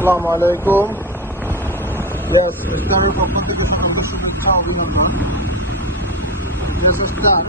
আসসালামু আলাইকুম। ইয়েস, স্টারের পক্ষ থেকে সকলকে শুভেচ্ছা অভিনন্দন। ইয়েস স্টার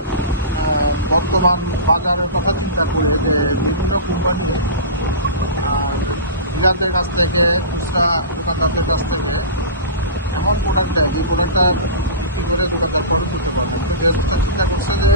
বর্তমান বাজারের কথা চিন্তা করে বিভিন্ন কোম্পানিতে ডিলারদের কাছ থেকে তাদের কাছ থেকে এমন প্রোডাক্ট দেয় যে প্রোডাক্টটা চিন্তা করছে যে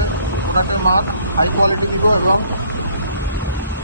প্রোডাক্টের মান হাই কোয়ালিটি দিব এবং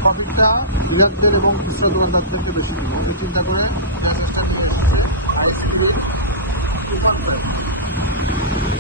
প্রফিটটা ডিলারদের এবং খুচরা দোকানদারদেরকে বেশি দেবো আমি চিন্তা করে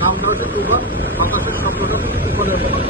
নামটা হচ্ছে কুপার। বাতাসের শব্দটা কুপারের মতো,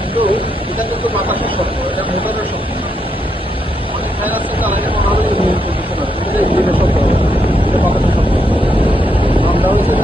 কিন্তু এটা কিন্তু বাতাসের শব্দ, এটা মোটরের শব্দ। অনেক ফ্যান আছে চালাইলে মনে হবে ইঞ্জিনের পজিশন আছে, এটা ইঞ্জিনের শব্দ, এটা বাতাসের শব্দ। নামটা হচ্ছে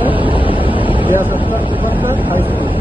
গ্যাস আপনার কুপারটা হাই স্পিড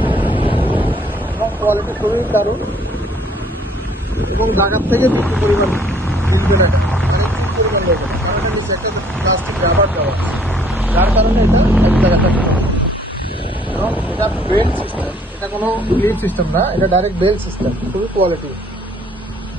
এবং কোয়ালিটি খুবই দারুণ এবং জায়গার থেকে কিছু পরিমাণ কিনবে না, কিছু পরিমাণ নেবে না, কারণ এটা নিচে একটা প্লাস্টিক রাবার দেওয়া আছে, যার কারণে এটা এক জায়গা থাকে এবং এটা বেল্ট সিস্টেম, এটা কোনো ক্লিপ সিস্টেম না, এটা ডাইরেক্ট বেল্ট সিস্টেম, খুবই কোয়ালিটি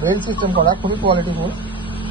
বেল্ট সিস্টেম করা, খুবই কোয়ালিটিফুল।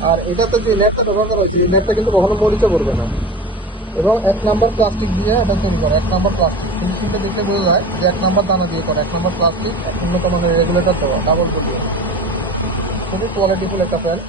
আর এটাতে যে নেটটা ব্যবহার করা হয়েছে এই নেটটা কিন্তু কখনো মরিচা পড়বে না এবং 1 নম্বর প্লাস্টিক দিয়ে এটা তৈরি করে। 1 নম্বর প্লাস্টিক ফিনিশিংটা দেখতে বোঝা যায় যে 1 নম্বর দানা দিয়ে করে। 1 নম্বর প্লাস্টিক, উন্নত মানের রেগুলেটর দেওয়া, ডাবল বোর্ড দিয়ে, খুবই কোয়ালিটিফুল একটা ফ্যান।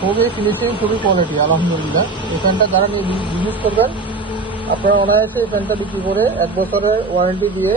খুবই ফিনিশিং, খুবই কোয়ালিটি, আলহামদুলিল্লাহ। এই ফ্যানটা যারা বিজনেস করবেন আপনারা অনায়াসে এই ফ্যানটা বিক্রি করে 1 বছরের ওয়ারেন্টি দিয়ে,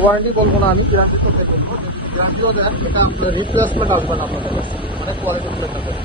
ওয়ারেন্টি বলবো না, আমি গ্যারান্টি করতে বলবো, গ্যারান্টিও দেন, এটা আপনার রিপ্লেসমেন্ট আসবে না আপনাদের কাছে, অনেক কোয়ালিটিফুল একটা ফ্যান,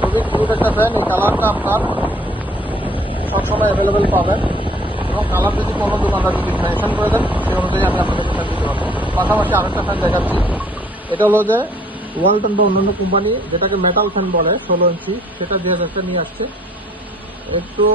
খুবই কিউট একটা ফ্যান। এই কালারটা আপনার সবসময় অ্যাভেলেবেল পাবেন এবং কালার যদি কোনো দোকানদার যদি মেনশন করে দেন সেই অনুযায়ী আমি আপনাদেরকে ফ্যান দিতে পারবো। পাশাপাশি আরেকটা ফ্যান দেখাচ্ছি, এটা হলো যে ওয়ালটন বা অন্যান্য কোম্পানি যেটাকে মেটাল ফ্যান বলে 16 ইঞ্চি, সেটা একটা নিয়ে আসছে। একটু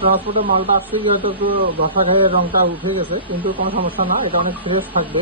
ট্রান্সপোর্টের মালটা আসছে যেহেতু একটু ঘষা খাইয়ে রঙটা উঠে গেছে, কিন্তু কোনো সমস্যা না, এটা অনেক ফ্রেশ থাকবে।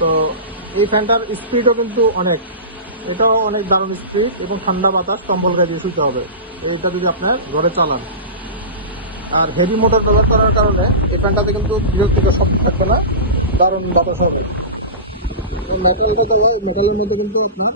তো এই ফ্যানটার স্পিডও কিন্তু অনেক, এটাও অনেক দারুণ স্পিড এবং ঠান্ডা বাতাস কম্বল গায়ে দিয়ে শুতে হবে এইটা যদি আপনার ঘরে চালান। আর হেভি মোটর ব্যবহার করার কারণে এই ফ্যানটাতে কিন্তু বিরক্তিকর শব্দ থাকবে না, দারুণ বাতাস হবে। মেটালটা দেওয়া, মেটালের মধ্যে কিন্তু আপনার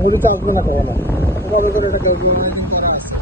মরিচা আসবে না, কখনো ওভাবে করে এটাকে অর্গানাইজিং করা আছে।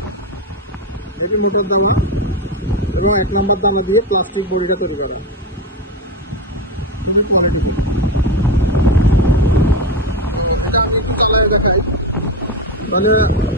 হেভি মোটর দেওয়া এবং 1 নম্বর দানা দিয়ে প্লাস্টিক বডিটা তৈরি করা, খুবই কোয়ালিটি। দেখাই তাহলে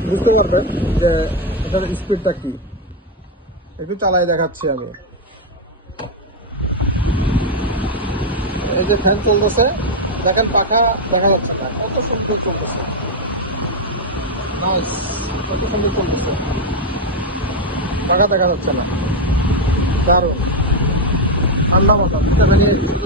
বুঝতে পারবেন যে এটার স্পিডটা কি, একটু চালাই দেখাচ্ছি আমি। এই যে ফ্যান চলতেছে, দেখেন পাখা দেখা যাচ্ছে না, কত সুন্দর চলতেছে, কত সুন্দর চলতেছে, পাখা দেখা যাচ্ছে না, দারুণ ঠান্ডা বাতাস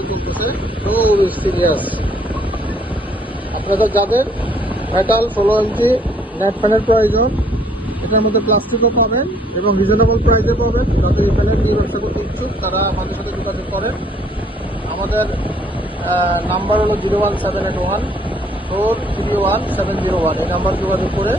চলতেছে, খুবই সিরিয়াস। আপনাদের যাদের মেটাল 16 ইঞ্চি নেট ফ্যানের প্রয়োজন, এটার মধ্যে প্লাস্টিকও পাবেন এবং রিজনেবল প্রাইসে পাবেন, যাদের এই ফ্যানের নিয়ে ব্যবসা করতে ইচ্ছুক তারা আমাদের সাথে যোগাযোগ করেন। আমাদের নাম্বার হলো 01781431701, এই নাম্বার যোগাযোগ করে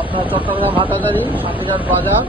আপনার চট্টগ্রাম হাটাদারি শান্তিঘাট বাজার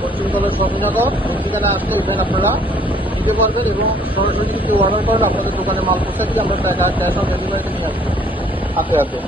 পশ্চিম কলেজ শপিনগর এই ঠিকানা আসতে ইভেন আপনারা দিতে পারবেন এবং সরাসরি যদি অর্ডার করেন আপনাদের দোকানে মাল পৌঁছে দিয়ে আমরা ক্যাশ অন ডেলিভারি নিয়ে আসবো হাতে হাতে।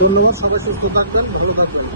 ধন্যবাদ, সবাই সুস্থ থাকবেন, ভালো থাকবেন।